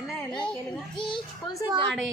என்ன இல்லை கேளுங்க கொஞ்சம் ஜாடே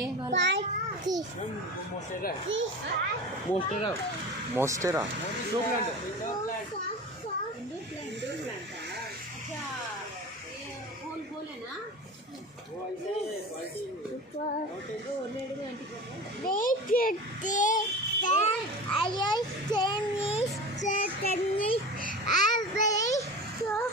मोस्टेरा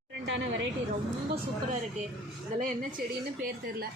டிஃப்ரெண்ட்டான வெரைட்டி ரொம்ப சூப்பராக இருக்குது. இதெல்லாம் என்ன செடின்னு பேர் தெரியல.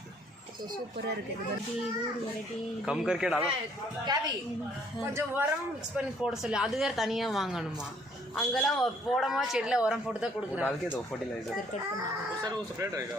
ஸோ சூப்பராக இருக்குது. இது ஒரு வெரைட்டி कम करके डालो கேவி கொஞ்சம் உரம் மிக்ஸ் பண்ணி போட சொல்லி அது வேறு தனியாக வாங்கணுமா? அங்கெல்லாம் போடமா செடியில் உரம் போட்டு தான் கொடுக்குறாங்க. डाल के दो फर्टिलाइजर सर वो सेपरेट रहेगा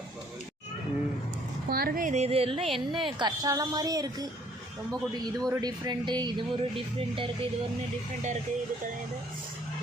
பாருங்க இது எல்லாம் என்ன கற்றாழை மாதிரியே இருக்குது. ரொம்ப குட்டி. இது ஒரு டிஃப்ரெண்ட்டு, இது ஒரு டிஃப்ரெண்ட்டாக இருக்குது, இது ஒன்று டிஃப்ரெண்ட்டாக இருக்குது,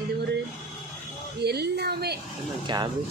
இது ஒரு எல்லாமே கேபேஜ்